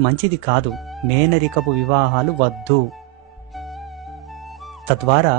మంచిది కాదు. మేనరికపు వివాహాలు వద్దు. తద్వారా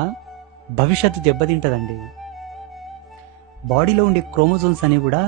భవిష్యత్తు దెబ్బతింటదండి. బాడీలో ఉండే క్రోమోజోమ్స్ అని కూడా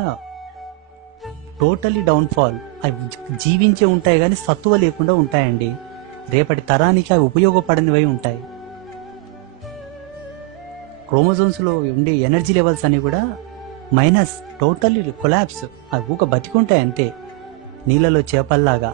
టోటల్లీ డౌన్ఫాల్. అవి జీవించే ఉంటాయి కానీ సత్తువ లేకుండా ఉంటాయండి. రేపటి తరానికి అవి ఉపయోగపడనివై ఉంటాయి. క్రోమోజోమ్స్ లో ఉండే ఎనర్జీ లెవెల్స్ అని కూడా మైనస్, టోటల్లీ కొలాప్స్. అవి ఊక బతికుంటాయి అంతే, నీళ్ళలో చేపల్లాగా.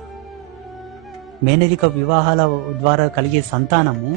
మేనరిక వివాహాల ద్వారా కలిగే సంతానము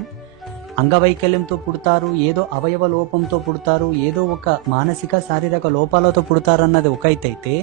అంగవైకల్యంతో పుడతారు, ఏదో అవయవ లోపంతో పుడతారు, ఏదో ఒక మానసిక శారీరక లోపాలతో పుడతారన్నది ఒక అయితే,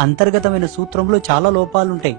అంతర్గతమైన సూత్రంలో చాలా లోపాలు ఉంటాయి.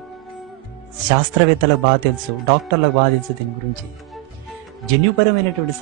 శాస్త్రవేత్తలకు బాగా తెలుసు, డాక్టర్లకు బాగా తెలుసు దీని గురించి. జన్యుపరమైనటువంటి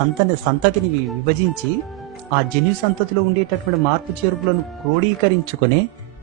సంతతిని విభజించి ఆ జన్యు సంతతిలో ఉండేటటువంటి మార్పు చేర్పులను క్రోడీకరించుకునే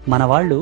మన వాళ్ళు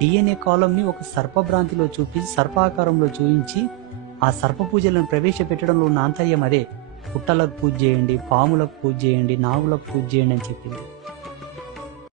డిఎన్ఏ కాలంని ఒక సర్పభ్రాంతిలో చూపించి, సర్పాకారంలో చూపించి ఆ సర్ప పూజలను ప్రవేశపెట్టడంలో ఉన్న ఆంతర్యం అదే. పుట్టలకు పూజ చేయండి, పాములకు పూజ చేయండి, నాగులకు పూజ చేయండి అని చెప్పింది.